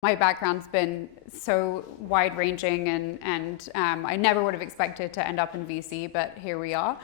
My background's been so wide-ranging, and I never would have expected to end up in VC, but here we are.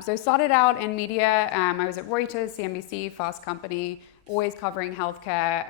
So I started out in media. I was at Reuters, CNBC, Fast Company, always covering healthcare,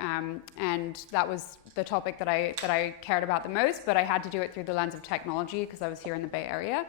and that was the topic that I cared about the most, but I had to do it through the lens of technology because I was here in the Bay Area.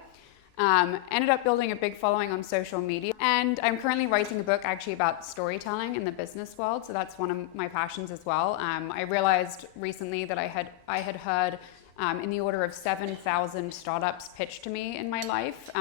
Ended up building a big following on social media, and I'm currently writing a book actually about storytelling in the business world, so that's one of my passions as well. I realized recently that I had heard in the order of 7,000 startups pitched to me in my life,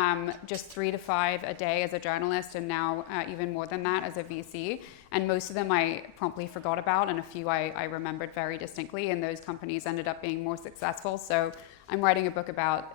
just 3 to 5 a day as a journalist, and now even more than that as a VC. And most of them I promptly forgot about, and a few I remembered very distinctly, and those companies ended up being more successful. So I'm writing a book about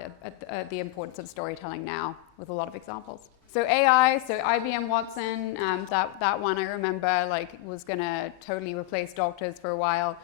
the importance of storytelling now with a lot of examples. So AI, so IBM Watson, that one I remember was gonna totally replace doctors for a while.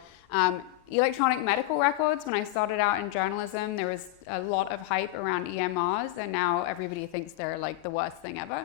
Electronic medical records, when I started out in journalism, there was a lot of hype around EMRs, and now everybody thinks they're like the worst thing ever.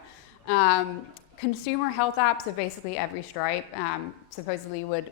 Consumer health apps of basically every stripe supposedly would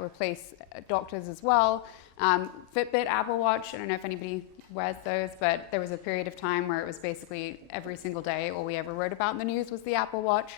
replace doctors as well. Fitbit, Apple Watch, I don't know if anybody wears those, but there was a period of time where it was basically every single day all we ever wrote about in the news was the Apple Watch.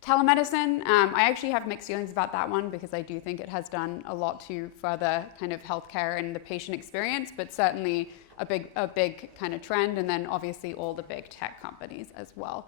Telemedicine, I actually have mixed feelings about that one because I do think it has done a lot to further kind of healthcare and the patient experience, but certainly a big kind of trend, and then obviously all the big tech companies as well.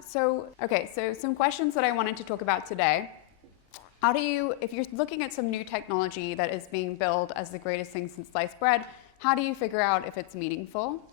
So some questions that I wanted to talk about today. If you're looking at some new technology that is being billed as the greatest thing since sliced bread, how do you figure out if it's meaningful?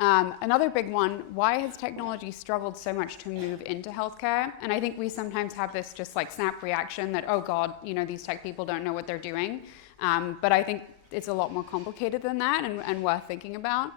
Another big one, why has technology struggled so much to move into healthcare? And I think we sometimes have this just like snap reaction that, oh God, these tech people don't know what they're doing. But I think it's a lot more complicated than that, and worth thinking about.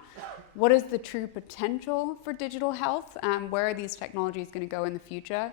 What is the true potential for digital health? Where are these technologies going to go in the future?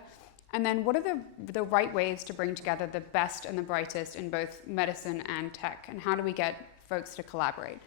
And then what are the right ways to bring together the best and the brightest in both medicine and tech? And how do we get folks to collaborate?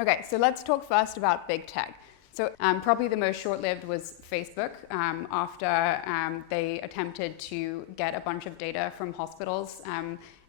Okay, so let's talk first about big tech. So probably the most short-lived was Facebook after they attempted to get a bunch of data from hospitals,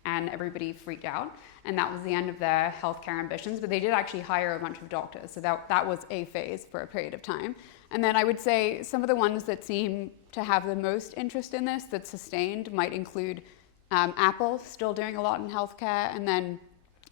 and everybody freaked out. And that was the end of their healthcare ambitions, but they did actually hire a bunch of doctors. So that was a phase for a period of time. And then I would say some of the ones that seem to have the most interest in this that sustained might include Apple still doing a lot in healthcare, and then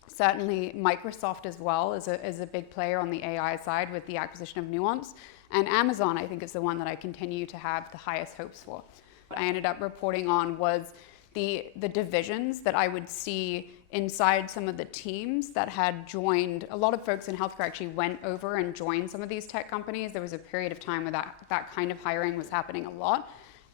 certainly Microsoft as well is a big player on the AI side with the acquisition of Nuance. And Amazon, I think, is the one that I continue to have the highest hopes for. What I ended up reporting on was the divisions that I would see inside some of the teams that had joined. A lot of folks in healthcare actually went over and joined some of these tech companies. There was a period of time where that kind of hiring was happening a lot.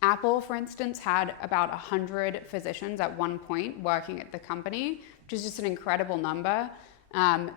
Apple, for instance, had about 100 physicians at one point working at the company, which is just an incredible number.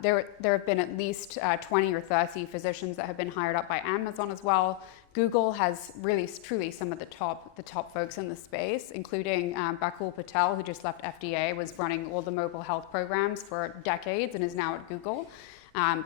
There have been at least 20 or 30 physicians that have been hired up by Amazon as well. Google has really, truly some of the top folks in the space, including Bakul Patel, who just left FDA, was running all the mobile health programs for decades and is now at Google.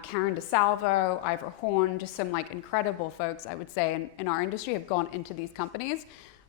Karen DeSalvo, Ivor Horn, just some incredible folks, I would say, in our industry have gone into these companies.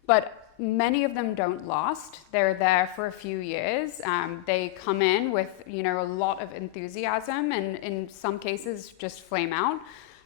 But many of them don't last. They're there for a few years. They come in with a lot of enthusiasm, and in some cases just flame out.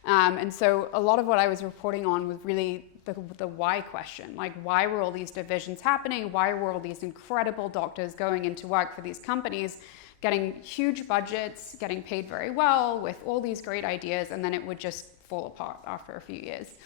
And so a lot of what I was reporting on was really the why question. Why were all these divisions happening? Why were all these incredible doctors going into work for these companies, getting huge budgets, getting paid very well with all these great ideas, and then it would just fall apart after a few years?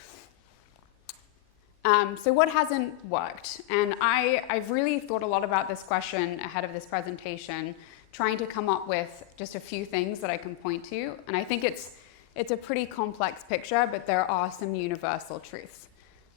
So what hasn't worked? And I've really thought a lot about this question ahead of this presentation, trying to come up with just a few things that I can point to. And I think it's a pretty complex picture, but there are some universal truths.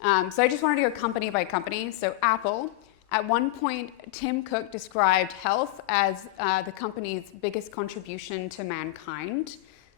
So I just wanted to go company by company. So Apple, at one point, Tim Cook described health as the company's biggest contribution to mankind.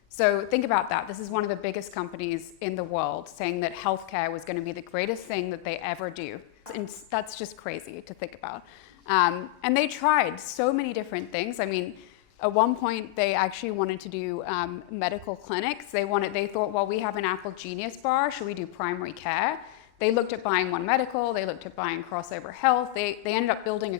So think about that. This is one of the biggest companies in the world saying that healthcare was going to be the greatest thing that they ever do. And that's just crazy to think about. And they tried so many different things. I mean, at one point, they actually wanted to do medical clinics. They thought, well, we have an Apple Genius Bar. Should we do primary care? They looked at buying One Medical, they looked at buying Crossover Health, they ended up building a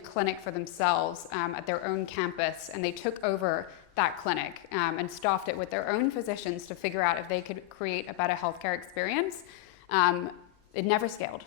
clinic for themselves at their own campus, and they took over that clinic and staffed it with their own physicians to figure out if they could create a better healthcare experience. It never scaled.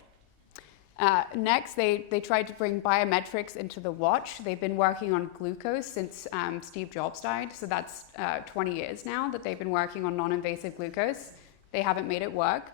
Next, they tried to bring biometrics into the watch. They've been working on glucose since Steve Jobs died, so that's 20 years now that they've been working on non-invasive glucose. They haven't made it work.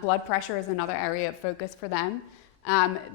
Blood pressure is another area of focus for them.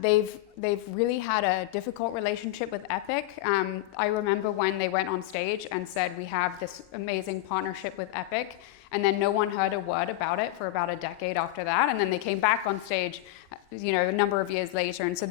They've really had a difficult relationship with Epic. I remember when they went on stage and said, we have this amazing partnership with Epic, and then no one heard a word about it for about a decade after that. And then they came back on stage, a number of years later. And so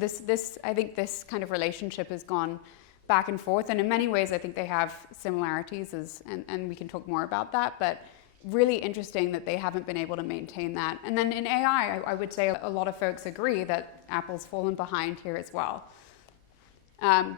I think this kind of relationship has gone back and forth. And in many ways, I think they have similarities, and we can talk more about that. But really interesting that they haven't been able to maintain that. And then in AI, I would say a lot of folks agree that Apple's fallen behind here as well.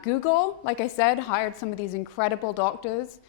Google, like I said, hired some of these incredible doctors,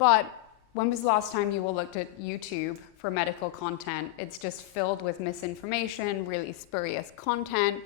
but when was the last time you all looked at YouTube for medical content? It's just filled with misinformation, really spurious content.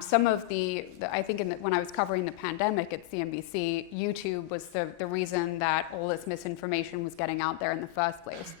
Some of I think when I was covering the pandemic at CNBC, YouTube was the reason that all this misinformation was getting out there in the first place.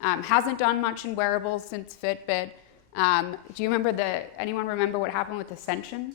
Hasn't done much in wearables since Fitbit. Do you remember anyone remember what happened with Ascension,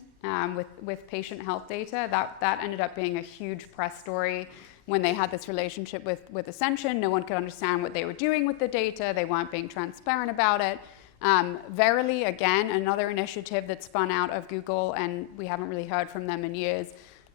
with patient health data? That ended up being a huge press story. When they had this relationship with Ascension, no one could understand what they were doing with the data. They weren't being transparent about it. Verily, again, another initiative that spun out of Google, and we haven't really heard from them in years.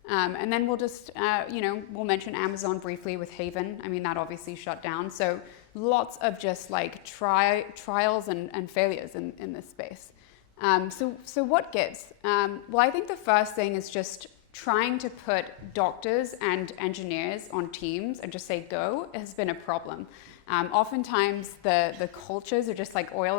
And then we'll just, we'll mention Amazon briefly with Haven. I mean, that obviously shut down. So lots of just like trials and failures in this space. So what gives? Well, I think the first thing is just trying to put doctors and engineers on teams and just say go has been a problem. Oftentimes the cultures are just like oil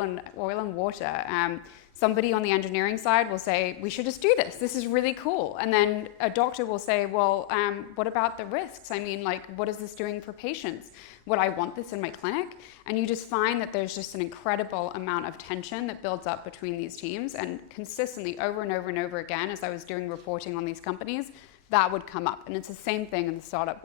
and water. Somebody on the engineering side will say, we should just do this. This is really cool. And then a doctor will say, well, what about the risks? I mean, like, what is this doing for patients? Would I want this in my clinic? And you just find that there's just an incredible amount of tension that builds up between these teams. And consistently over and over and over again, as I was doing reporting on these companies, that would come up. And it's the same thing in the startup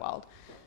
world.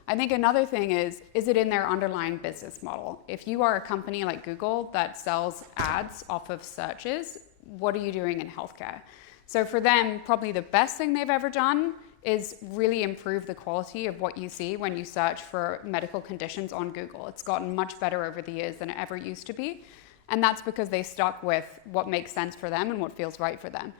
I think another thing is it in their underlying business model? If you are a company like Google that sells ads off of searches, what are you doing in healthcare? So for them, probably the best thing they've ever done is really improve the quality of what you see when you search for medical conditions on Google. It's gotten much better over the years than it ever used to be. And that's because they stuck with what makes sense for them and what feels right for them.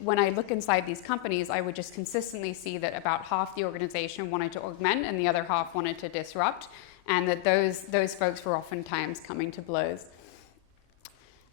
When I look inside these companies, I would just consistently see that about half the organization wanted to augment and the other half wanted to disrupt, and that those folks were oftentimes coming to blows.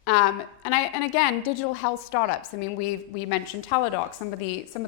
And again, digital health startups. I mean, we mentioned Teladoc, some of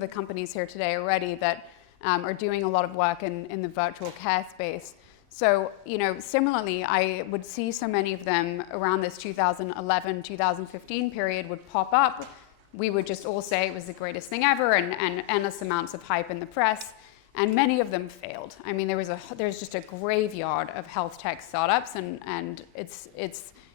the companies here today already that are doing a lot of work in the virtual care space. So, similarly, I would see so many of them around this 2011, 2015 period would pop up. We would just all say it was the greatest thing ever and endless amounts of hype in the press. And many of them failed. I mean, there's just a graveyard of health tech startups, and it's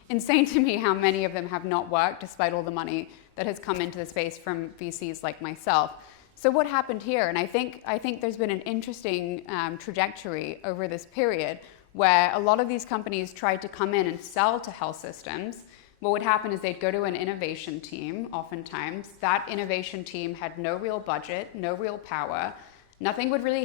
insane to me how many of them have not worked despite all the money that has come into the space from VCs like myself. So what happened here? And I think there's been an interesting trajectory over this period where a lot of these companies tried to come in and sell to health systems. What would happen is they'd go to an innovation team, oftentimes. That innovation team had no real budget, no real power. Nothing would really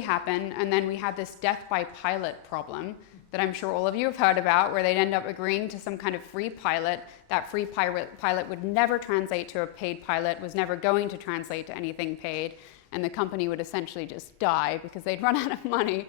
happen. And then we had this death by pilot problem that I'm sure all of you have heard about, where they'd end up agreeing to some kind of free pilot. That free pilot would never translate to a paid pilot, was never going to translate to anything paid. And the company would essentially just die because they'd run out of money.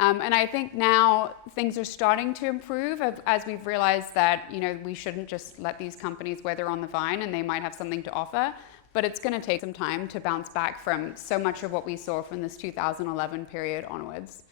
And I think now things are starting to improve as we've realized that, we shouldn't just let these companies wither on the vine, and they might have something to offer, but it's going to take some time to bounce back from so much of what we saw from this 2011 period onwards.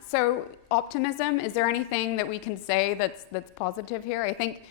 So optimism, is there anything that we can say that's positive here? I think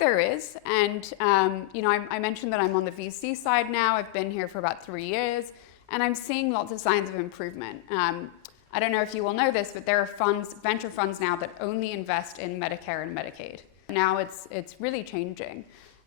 there is. And, I mentioned that I'm on the VC side now. I've been here for about 3 years. And I'm seeing lots of signs of improvement. I don't know if you all know this, but there are venture funds now that only invest in Medicare and Medicaid. Now it's really changing.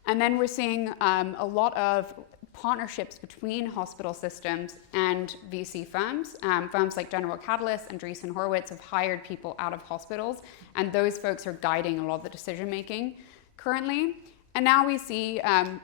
And then we're seeing a lot of partnerships between hospital systems and VC firms. Firms like General Catalyst and Andreessen Horowitz have hired people out of hospitals, and those folks are guiding a lot of the decision making currently. And now we see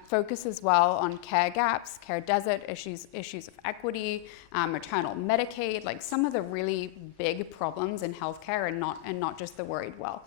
focus as well on care gaps, care desert, issues of equity, maternal Medicaid, like some of the really big problems in healthcare, and not just the worried well.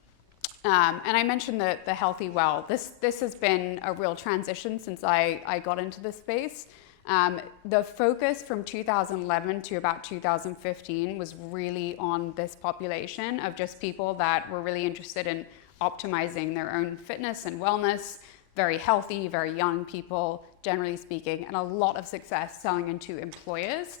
And I mentioned the healthy well. This has been a real transition since I got into this space. The focus from 2011 to about 2015 was really on this population of just people that were really interested in optimizing their own fitness and wellness, very healthy, very young people, generally speaking, and a lot of success selling into employers,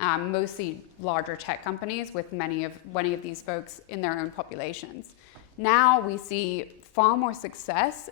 mostly larger tech companies with many of these folks in their own populations. Now we see far more success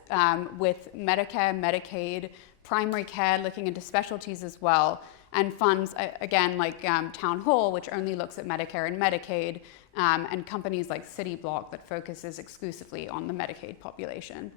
with Medicare, Medicaid, primary care, looking into specialties as well, and funds, again, like Town Hall, which only looks at Medicare and Medicaid, and companies like Cityblock that focuses exclusively on the Medicaid population.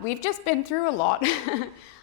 We've just been through a lot.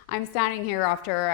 I'm standing here after,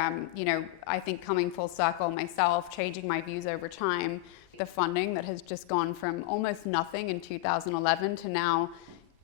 I think coming full circle myself, changing my views over time. The funding that has just gone from almost nothing in 2011 to now,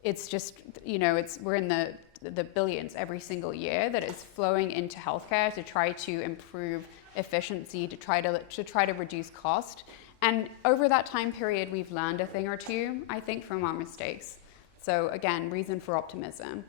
it's just, we're in the billions every single year that is flowing into healthcare to try to improve efficiency, to try to reduce cost. And over that time period, we've learned a thing or two, I think, from our mistakes. So again, reason for optimism.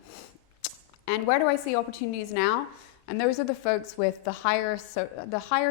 And where do I see opportunities now? And those are the folks with the higher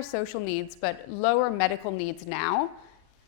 social needs, but lower medical needs now.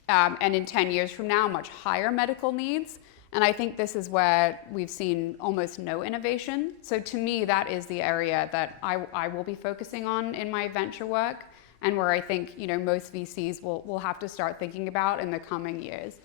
And in 10 years from now, much higher medical needs. And I think this is where we've seen almost no innovation. So to me, that is the area that I will be focusing on in my venture work, and where I think most VCs will have to start thinking about in the coming years.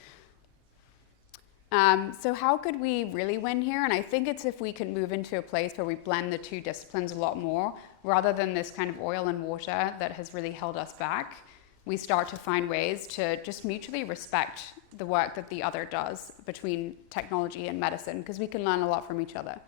So how could we really win here? And I think it's if we can move into a place where we blend the two disciplines a lot more, rather than this kind of oil and water that has really held us back. We start to find ways to just mutually respect the work that the other does between technology and medicine, because we can learn a lot from each other.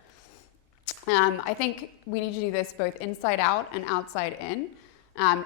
I think we need to do this both inside out and outside in.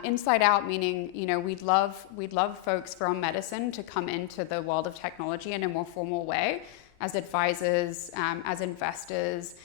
Inside out meaning, we'd love folks from medicine to come into the world of technology in a more formal way, as advisors, as investors,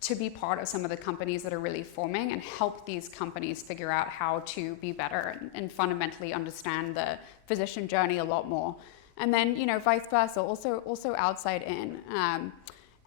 to be part of some of the companies that are really forming and help these companies figure out how to be better and fundamentally understand the physician journey a lot more. And then, vice versa, also outside in.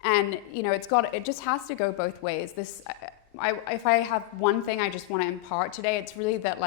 And, it just has to go both ways. If I have one thing I just want to impart today, it's really that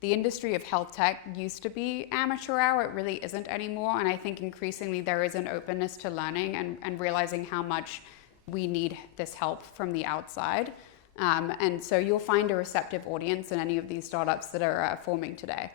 the industry of health tech used to be amateur hour. It really isn't anymore. And I think increasingly there is an openness to learning and realizing how much we need this help from the outside. And so you'll find a receptive audience in any of these startups that are forming today.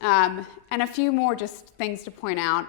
And a few more just things to point out.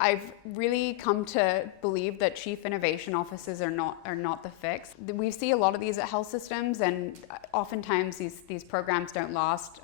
I've really come to believe that chief innovation officers are not the fix. We see a lot of these at health systems, and oftentimes these programs don't last.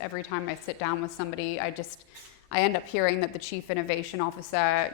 Every time I sit down with somebody, I end up hearing that the chief innovation officer,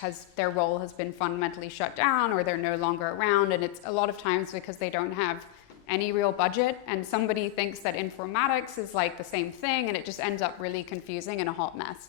has their role has been fundamentally shut down, or they're no longer around, and it's a lot of times because they don't have any real budget, and somebody thinks that informatics is like the same thing, and it just ends up really confusing and a hot mess.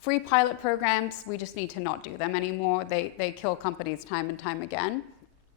Free pilot programs, we just need to not do them anymore. They kill companies time and time again.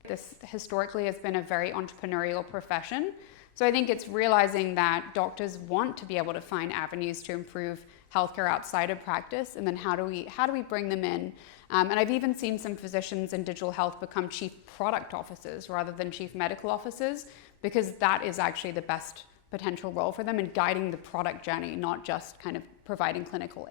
This historically has been a very entrepreneurial profession. So I think it's realizing that doctors want to be able to find avenues to improve healthcare outside of practice, and then how do we bring them in? And I've even seen some physicians in digital health become chief product officers rather than chief medical officers, because that is actually the best potential role for them in guiding the product journey, not just kind of providing clinical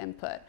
input.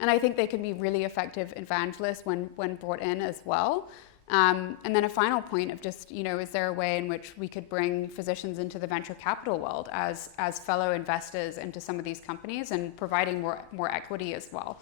And I think they can be really effective evangelists when brought in as well. And then a final point of just, is there a way in which we could bring physicians into the venture capital world as fellow investors into some of these companies and providing more equity as well?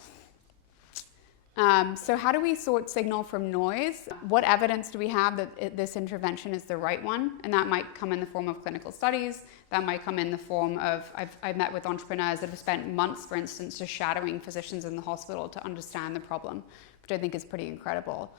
So how do we sort signal from noise? What evidence do we have that this intervention is the right one? And that might come in the form of clinical studies. That might come in the form of, I've met with entrepreneurs that have spent months, for instance, just shadowing physicians in the hospital to understand the problem, which I think is pretty incredible.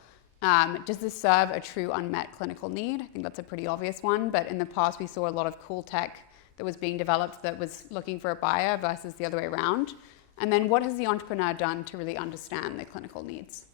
Does this serve a true unmet clinical need? I think that's a pretty obvious one, but in the past we saw a lot of cool tech that was being developed that was looking for a buyer versus the other way around. And then what has the entrepreneur done to really understand the clinical needs?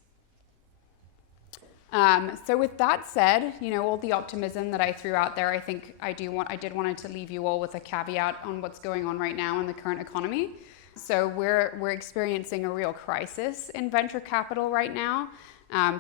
So with that said, all the optimism that I threw out there, I think I did wanted to leave you all with a caveat on what's going on right now in the current economy. So we're experiencing a real crisis in venture capital right now.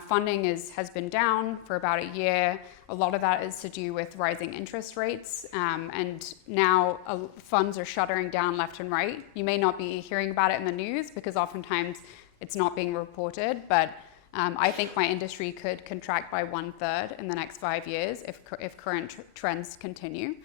Funding has been down for about a year. A lot of that is to do with rising interest rates, and now funds are shuttering down left and right. You may not be hearing about it in the news because oftentimes it's not being reported, but I think my industry could contract by 1/3 in the next 5 years if current trends continue.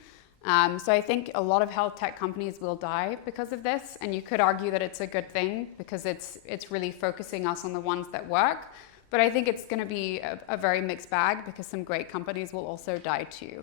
So I think a lot of health tech companies will die because of this, and you could argue that it's a good thing because it's really focusing us on the ones that work. But I think it's going to be a very mixed bag because some great companies will also die too.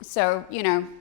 So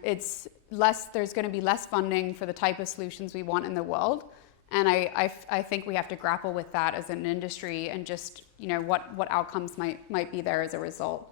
it's less. There's going to be less funding for the type of solutions we want in the world, and I think we have to grapple with that as an industry and just what outcomes might be there as a result.